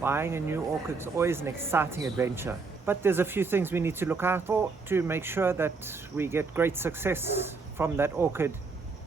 Buying a new orchid is always an exciting adventure. But there's a few things we need to look out for to make sure that we get great success from that orchid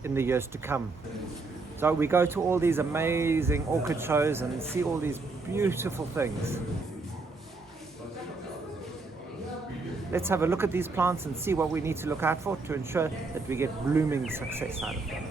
in the years to come. So we go to all these amazing orchid shows and see all these beautiful things. Let's have a look at these plants and see what we need to look out for to ensure that we get blooming success out of them.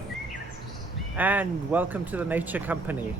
And welcome to the Nature Company.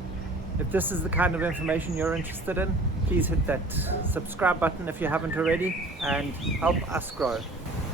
If this is the kind of information you're interested in, please hit that subscribe button if you haven't already and help us grow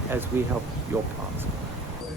as we help your plants.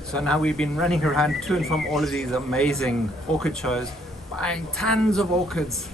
So now we've been running around to and from all of these amazing orchid shows, buying tons of orchids,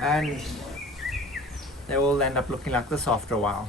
and they all end up looking like this after a while.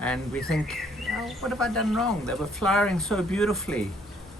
And we think, oh, what have I done wrong? They were flowering so beautifully.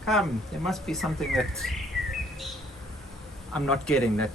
Come, there must be something that I'm not getting, that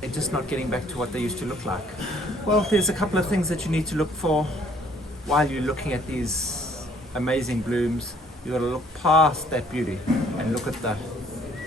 they're just not getting back to what they used to look like. Well, there's a couple of things that you need to look for while you're looking at these amazing blooms. You've got to look past that beauty and look at the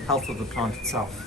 health of the plant itself.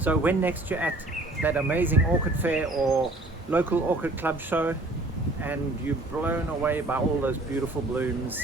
So when next you're at that amazing orchid fair or local orchid club show and you're blown away by all those beautiful blooms,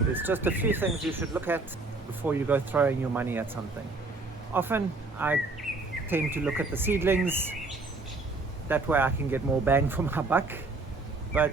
there's just a few things you should look at before you go throwing your money at something. Often I tend to look at the seedlings, that way I can get more bang for my buck, but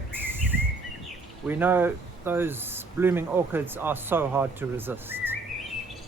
we know those blooming orchids are so hard to resist.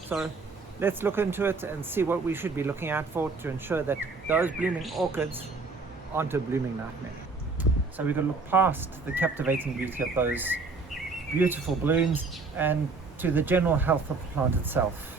So let's look into it and see what we should be looking out for to ensure that those blooming orchids aren't a blooming nightmare. So we've got to look past the captivating beauty of those beautiful blooms and to the general health of the plant itself.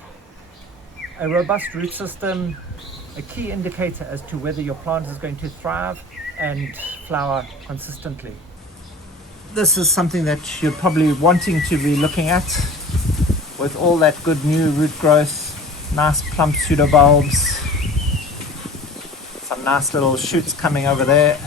A robust root system, a key indicator as to whether your plant is going to thrive and flower consistently. This is something that you're probably wanting to be looking at with all that good new root growth, nice plump pseudobulbs, some nice little shoots coming over there.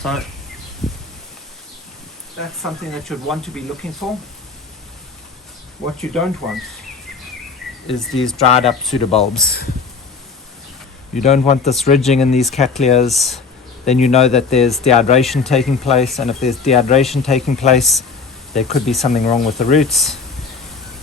So that's something that you'd want to be looking for. What you don't want is these dried up pseudobulbs. You don't want this ridging in these cattleyas. Then you know that there's dehydration taking place, and if there's dehydration taking place, there could be something wrong with the roots.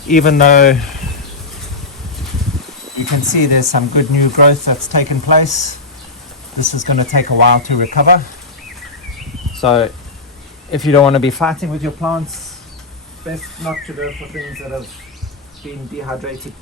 Even though you can see there's some good new growth that's taken place, this is going to take a while to recover. So if you don't want to be fighting with your plants, best not to go for things that have been dehydrated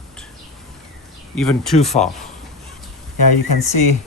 even too far. Here you can see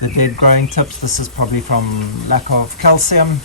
the dead growing tips. This is probably from lack of calcium,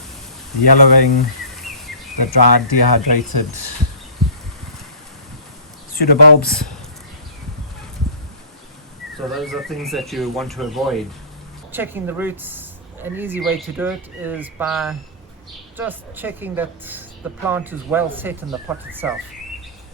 the yellowing, the dried dehydrated pseudobulbs. So those are things that you want to avoid. Checking the roots, an easy way to do it is by just checking that the plant is well set in the pot itself.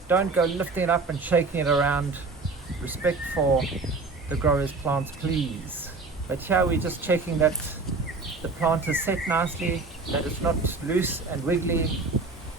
Don't go lifting it up and shaking it around. Respect for the grower's plants, please. But here we're just checking that the plant is set nicely, that it's not loose and wiggly,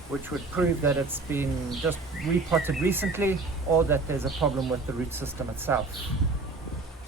which would prove that it's been just repotted recently or that there's a problem with the root system itself.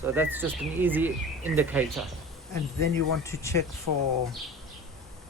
So that's just an easy indicator. And then you want to check for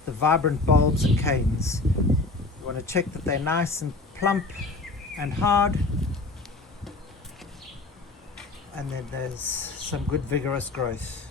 the vibrant bulbs and canes. You want to check that they're nice and plump and hard, and then there's some good vigorous growth.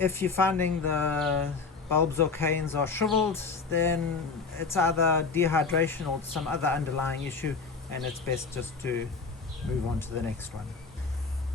If you're finding the bulbs or canes are shriveled, then it's either dehydration or some other underlying issue, and it's best just to move on to the next one.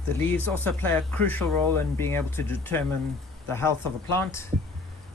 The leaves also play a crucial role in being able to determine the health of a plant.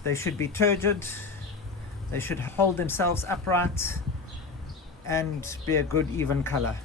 They should be turgid, they should hold themselves upright and be a good even color.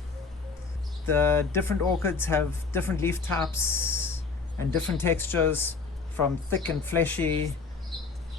The different orchids have different leaf types and different textures, from thick and fleshy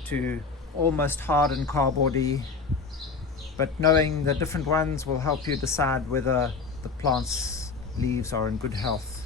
to almost hard and cardboardy, but knowing the different ones will help you decide whether the plant's leaves are in good health.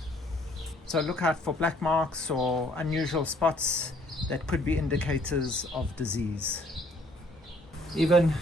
So look out for black marks or unusual spots that could be indicators of disease. Even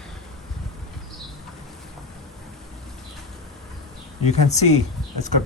you can see it's got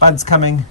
buds coming,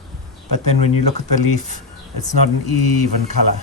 but then when you look at the leaf, it's not an even color.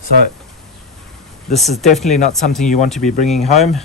So this is definitely not something you want to be bringing home.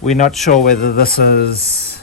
We're not sure whether this is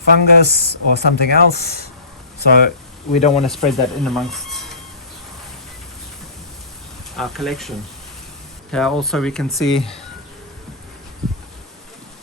fungus or something else, so we don't want to spread that in amongst our collection. Here also we can see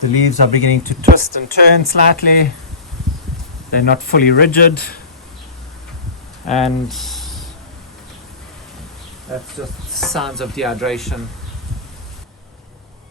the leaves are beginning to twist and turn slightly. They're not fully rigid, and that's just signs of dehydration.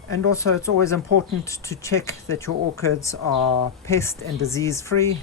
And also it's always important to check that your orchids are pest and disease free.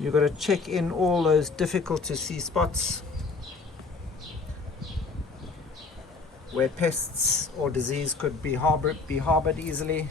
You've got to check in all those difficult to see spots where pests or disease could be harbored easily.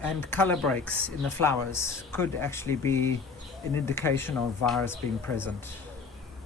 And color breaks in the flowers could actually be an indication of virus being present.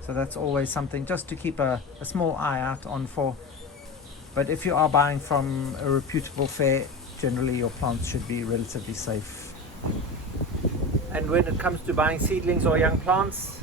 So that's always something just to keep a small eye out on for. But if you are buying from a reputable fair, generally your plants should be relatively safe. And when it comes to buying seedlings or young plants,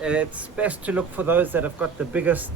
it's best to look for those that have got the biggest,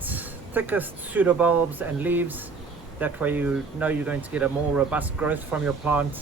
thickest pseudobulbs and leaves. That way you know you're going to get a more robust growth from your plant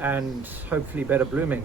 and hopefully better blooming.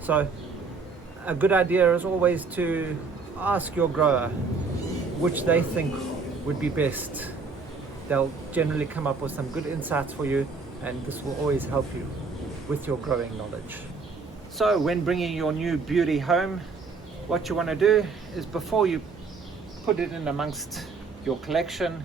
So a good idea is always to ask your grower which they think would be best. They'll generally come up with some good insights for you, and this will always help you with your growing knowledge. So when bringing your new beauty home, what you want to do is, before you put it in amongst your collection,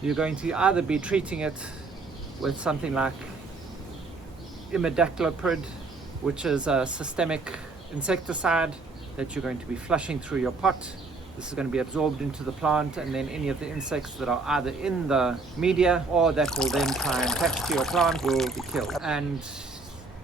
you're going to either be treating it with something like imidacloprid, which is a systemic insecticide that you're going to be flushing through your pot. This is going to be absorbed into the plant, and then any of the insects that are either in the media or that will then try and attach to your plant will be killed. And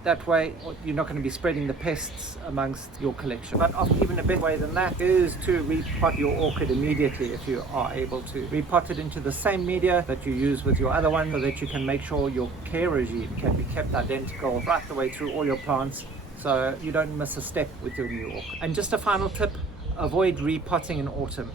that way you're not going to be spreading the pests amongst your collection. But even a better way than that is to repot your orchid immediately if you are able to. Repot it into the same media that you use with your other one, so that you can make sure your care regime can be kept identical right the way through all your plants, so you don't miss a step with your new orchid. And just a final tip: avoid repotting in autumn.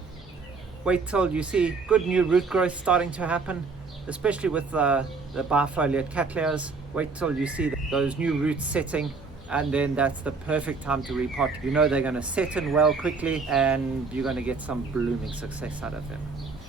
Wait till you see good new root growth starting to happen, especially with the bifoliate cattleyas. Wait till you see those new roots setting, and then that's the perfect time to repot. You know they're going to set in well quickly, and you're going to get some blooming success out of them.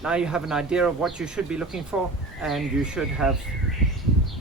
Now you have an idea of what you should be looking for, and you should have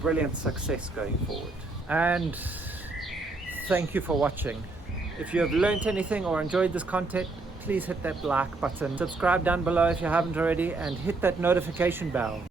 brilliant success going forward. And thank you for watching. If you have learned anything or enjoyed this content, please hit that like button. Subscribe down below if you haven't already, and hit that notification bell.